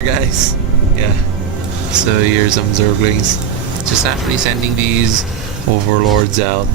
Guys, yeah, so here's some zerglings, just actually sending these overlords out,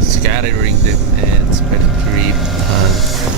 scattering them and spreading creep on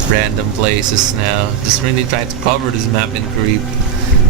random places now, just really trying to cover this map in creep.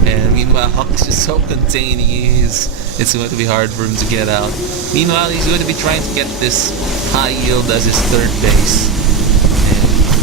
And meanwhile HuK is just so contained, it's going to be hard for him to get out. Meanwhile he's going to be trying to get this high yield as his third base,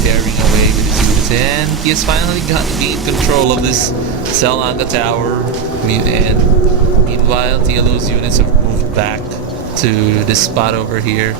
tearing away with his units, and he has finally gained control of this LiquidHuK tower. And meanwhile, TLO's units have moved back to this spot over here,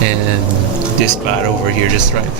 and this spot over here, just trying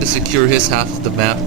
to secure his half of the map.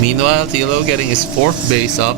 Meanwhile, TLO getting his fourth base up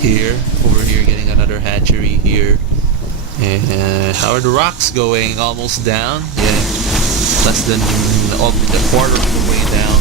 here, over here, getting another hatchery here. And how are the rocks going? Almost down. Yeah. Less than a quarter of the way down.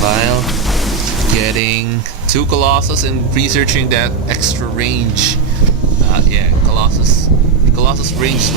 Meanwhile, getting 2 Colossus and researching that extra range. Yeah, Colossus. The Colossus range is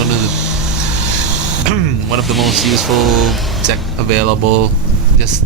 one of the most useful tech available. Just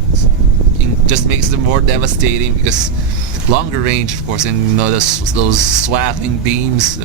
makes them more devastating because longer range, of course, and those swathing beams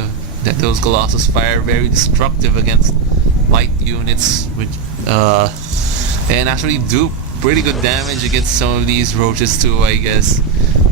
that those Colossus fire, very destructive against light units, which and actually do pretty good damage against some of these roaches too, I guess.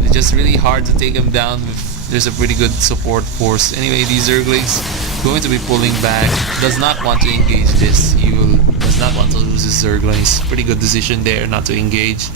It's just really hard to take them down if there's a pretty good support force. Anyway, these Zerglings going to be pulling back, does not want to engage this. Does not want to lose his Zerglings. Pretty good decision there not to engage.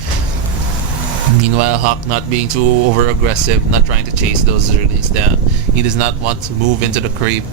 Meanwhile, HuK not being too over aggressive, not trying to chase those Zerglings down. He does not want to move into the creep.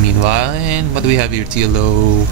Meanwhile, and what do we have here? TLO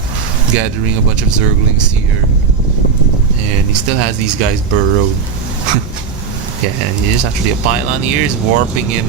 gathering a bunch of Zerglings here, and he still has these guys burrowed. Yeah, and there's actually a pylon here. He's warping in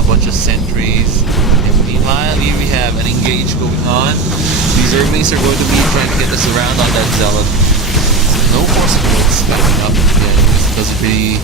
a bunch of sentries. And meanwhile, here we have an engage going on. These Zerglings are going to be trying to get us around on that Zealot. No force fields coming up again because the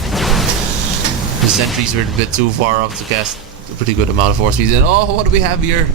sentries were a bit too far up to cast a pretty good amount of force fields. And oh, what do we have here?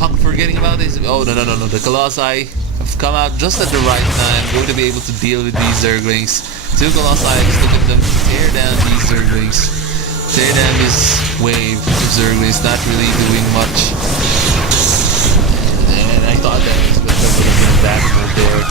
HuK forgetting about this. Oh, no. The Colossi have come out just at the right time. Going to be able to deal with these Zerglings. 2 Colossi, just look at them tear down these Zerglings. Tear down this wave of Zerglings, not really doing much. And I thought that was would have been back over there.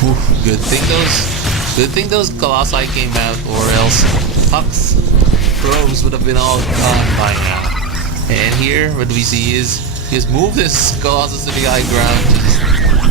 Whew, good thing those Colossi came out, or else HuK's probes would have been all gone by now. And here, what we see is he has moved this Colossus to the high ground to just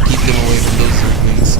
keep them away from those Zerglings.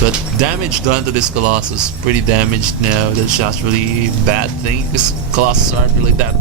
But damage done to this Colossus, pretty damaged now. That's actually a bad thing because Colossus aren't really that.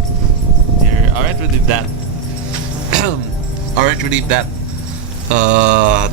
They aren't really that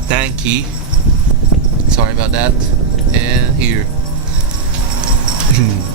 tanky. Sorry about that. And here,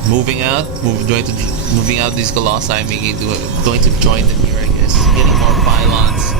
moving out these Colossi, going to join them here, I guess. Getting more pylons.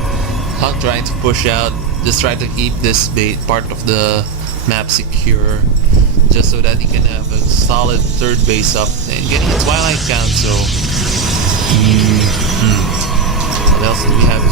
HuK trying to push out, just try to keep this part of the map secure, just so that he can have a solid third base up and getting a Twilight Council. What else do we have?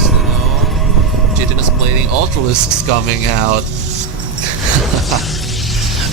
Chitinous plating, Ultralisks coming out.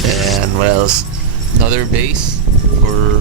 And what else? Another base for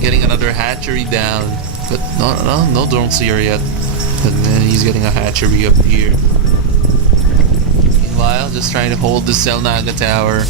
getting another hatchery down, but no drones here yet. And then he's getting a hatchery up here. Meanwhile, just trying to hold the LiquidHuK tower,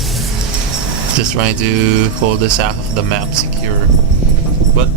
just trying to hold this half of the map secure. But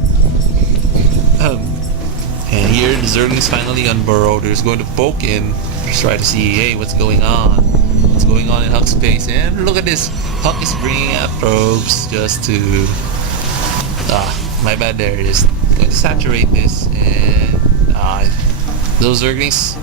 and here the Zerglings finally unburrowed. They're just going to poke in, just try to see, hey, what's going on in HuK's space. And look at this, HuK is bringing out probes just to my bad, there it is. Going to saturate this, and those Zerglings,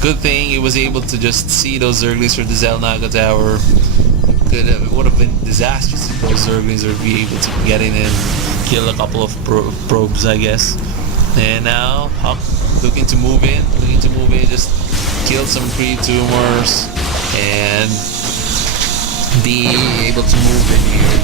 good thing he was able to just see those Zerglings from the LiquidHuK tower. It would have been disastrous if those Zerglings would be able to get in and kill a couple of probes, I guess. And now HuK looking to move in, just kill some creep tumors and be able to move in here.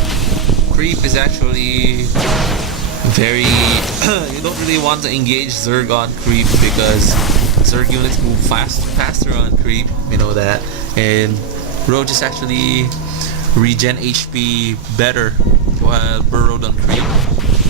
Creep is actually very you don't really want to engage Zerg on creep because Zerg units move faster on creep, you know that, and Roach is actually regen HP better while burrowed on creep.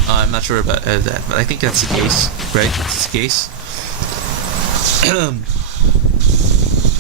I'm not sure about that, but I think that's the case, right? That's the case.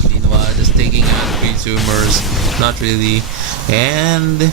Meanwhile, just taking out creep tumors, not really, and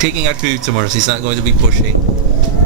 taking out creep tumors. He's not going to be pushing.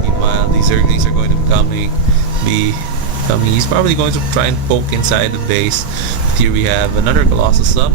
Meanwhile, these Zerglings are going to be coming. He's probably going to try and poke inside the base. But here we have another Colossus up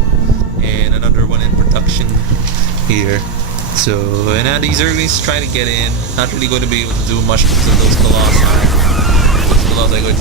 and another one in production here. So, and now these Zerglings trying to get in. Not really going to be able to do much because of those Colossi. Those Colossi are going to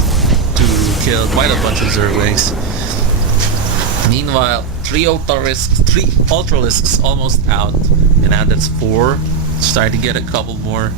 kill quite a bunch of Zerglings. Meanwhile, 3 Ultralisks almost out. And now that's 4. Starting to get a couple more.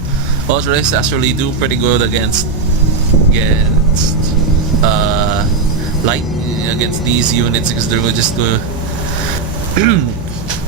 Ultralisks actually do pretty good against against these units because they're just go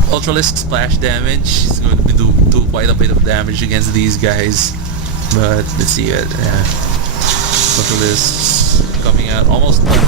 Ultralisk splash damage is going to do quite a bit of damage against these guys. But let's see it. Ultralisks coming out almost done.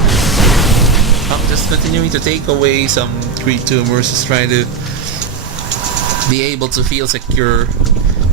I'm just continuing to take away some creep tumors, just trying to be able to feel secure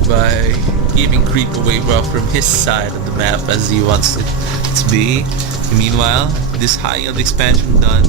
by keeping creep away from his side of the map as he wants it to be. Meanwhile, this high yield expansion done.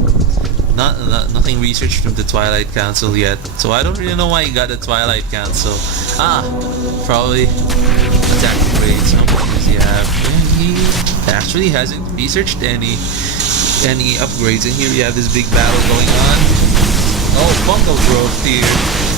Nothing researched from the Twilight Council yet, so I don't really know why he got the Twilight Council. Probably attack upgrades. How much does he have? He actually hasn't researched any upgrades, and here we have this big battle going on. Oh, fungal growth here.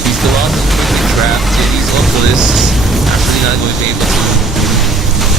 These Colossus quickly trapped, and these Ultralisks actually not going to be able to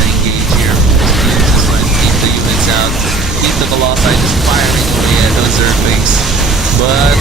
engage here. Just trying to keep the units out, keep the Colossi just firing away at those Zerglings. But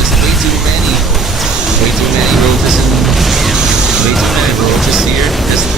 just way too many roaches here. This is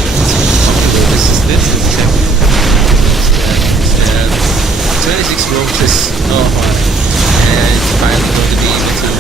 26 roaches. Oh my. And it's finally going to be able to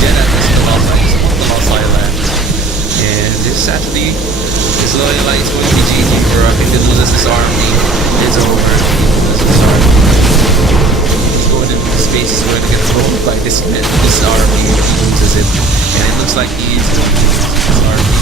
get at this Colossi. Just one Colossi left. And this actually is going to be GG for I think it loses this army. It's over. This base is going to get thrown by this army if he loses it. And it looks like he's going to lose this army.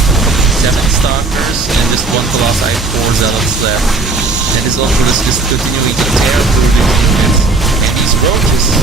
7 Stalkers and just 1 Colossi, 4 Zealots left. And this Ultralisk is just continuing to tear through the units. And these roaches,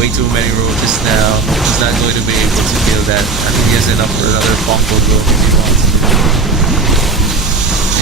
way too many roaches now. He's not going to be able to kill that. I think he has enough for another combo growth if he wants to.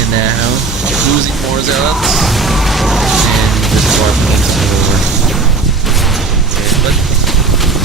And now, losing more Zealots. And this war is over. Yeah, but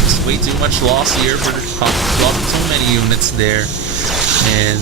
it's way too much loss here for the top. Lost so many units there. And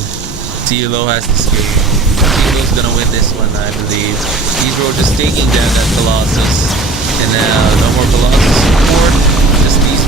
TLO has this game. TLO's gonna win this one, I believe. These were just taking down that Colossus. And now, no more Colossus support. Just this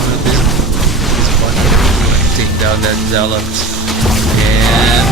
one to take down that Zealot. And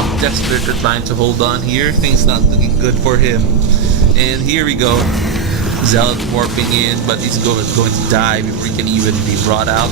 I'm desperate trying to hold on here. Things not looking good for him. And here we go. Zealot warping in, but he's going to die before he can even be brought out.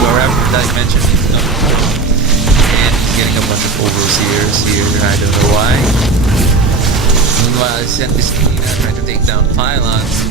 Wherever that dimension is going. And he's getting a bunch of overseers here. I don't know why. Meanwhile, I sent this trying to take down pylons.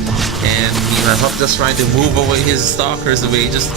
And HuK just trying to move away his stalkers away. Just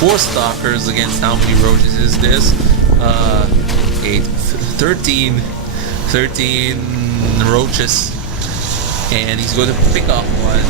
4 stalkers against how many roaches is this? 13 roaches. And he's going to pick off one.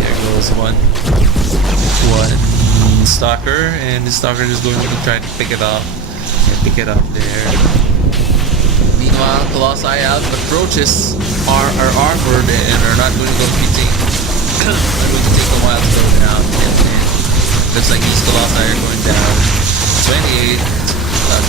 There goes one stalker, and the stalker is going to try to pick it off and pick it up there. Meanwhile, Colossi out, but roaches are armored and are not going to be take a while to go down. And looks like these Colossi are going down.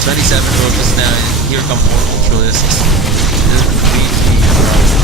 27 roaches now, and here come more Ultralisks.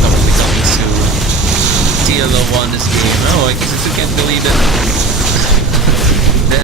Probably coming soon. TLO won this game. Oh, I guess you can't believe it.